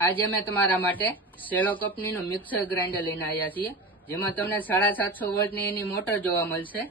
આજે અમે તમારા માટે સેલો કંપનીનું મિક્સર ગ્રાઇન્ડર લઈને આવ્યા છીએ, જેમાં તમને 750 વોલ્ટની એની મોટર જોવા મળશે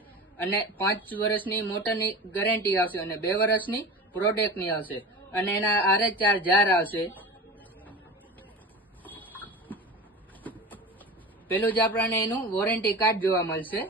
અને 5 વર્ષની મોટરની ગેરંટી આવશે અને 2 વર્ષની પ્રોડક્ટની આવશે અને એના આરે 4 જાર આવશે. પેલું જ આપણને એનું વોરંટી કાર્ડ જોવા મળશે.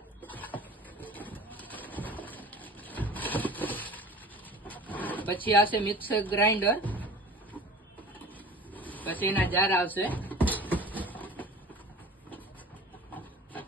પછી આવશે મિક્સર ગ્રાઇન્ડર, પછી એના જાર આવશે,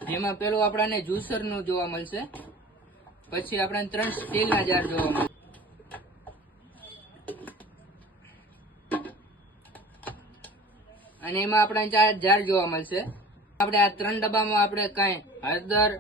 જેમાં પેલું આપણને જ્યુસર નું જોવા મળશે. પછી આપણને 3 સ્ટીલ ના જાર જોવા મળશે અને એમાં આપણને 4 જાર જોવા મળશે. આપણે આ 3 ડબ્બામાં આપણે કઈ હળદર,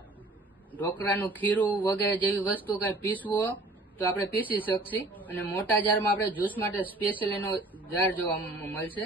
ઢોકળાનું ખીરું વગેરે જેવી વસ્તુ કઈ પીસવું હોય તો આપણે પીસી શકશી અને મોટા જારમાં આપણે જ્યુસ માટે સ્પેશિયલ એનો જાર જોવા મળશે.